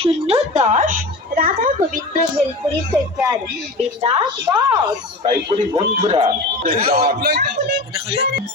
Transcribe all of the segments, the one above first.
শূন্য 10 রাধা গোবিন্দ ভেলপুরি সেন্টার বিন্দাস বস। তাই করি বন্ধুরা,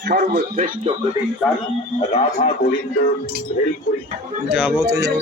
সর্বশ্রেষ্ঠ প্রতিষ্ঠান রাধা গোবিন্দ ভেলপুরি। যাবো তো যাবো।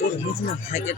তোর মুখ না ভাইটা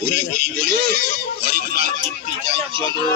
ঘুরি ঘুরি বলে হরিমাল কীর্তি চাই চলো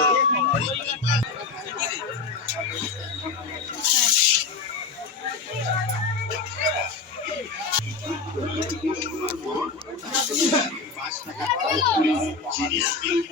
জিনিস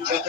যত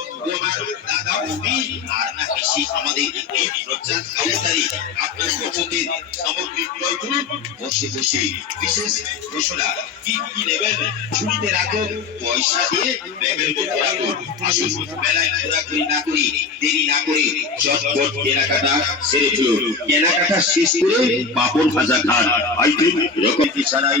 তোমার দাদা বৌদি আর না বেশি আমাদের এই প্রচার কাউন্টারে আপনার পছন্দের সামগ্রী ক্রয় করুন। বসে বসে বিশেষ ঘোষণা, কি কি নেবেন ঝুড়িতে রাখুন, পয়সা দিয়ে ব্যাগের মধ্যে রাখুন। আসুন মেলায় ঘোরাঘুরি না করে, দেরি না করে চটপট কেনাকাটা সেরে ফেলুন। কেনাকাটা শেষ করে পাপড় ভাজা খান। আইটেম রকম ছাড়াই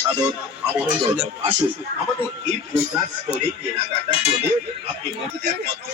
সাদর আমন্ত্রণ। আসুন আমাদের এই প্রচার স্টোরে কেনাকাটা করলে আপনি একমাত্র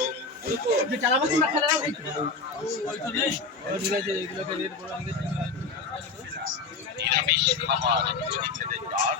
নিরামিষ খাবার যদি খেতে চান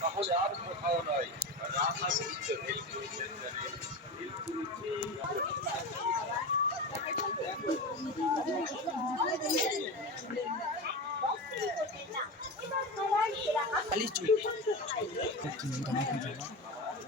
তাহলে আর কোথাও নয়, রাধা গোবিন্দ ভেলপুরি সেন্টারে।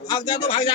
ভাগ যা তো ভাগ যা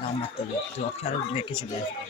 নাম মারতে হবে তো অক্ষর লেখে চলে আসবে।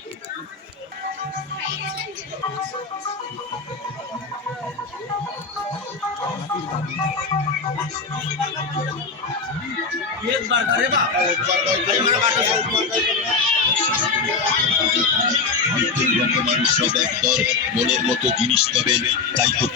মনের মতো জিনিস পাবেন, তাই তো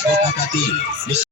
6 টাকাতে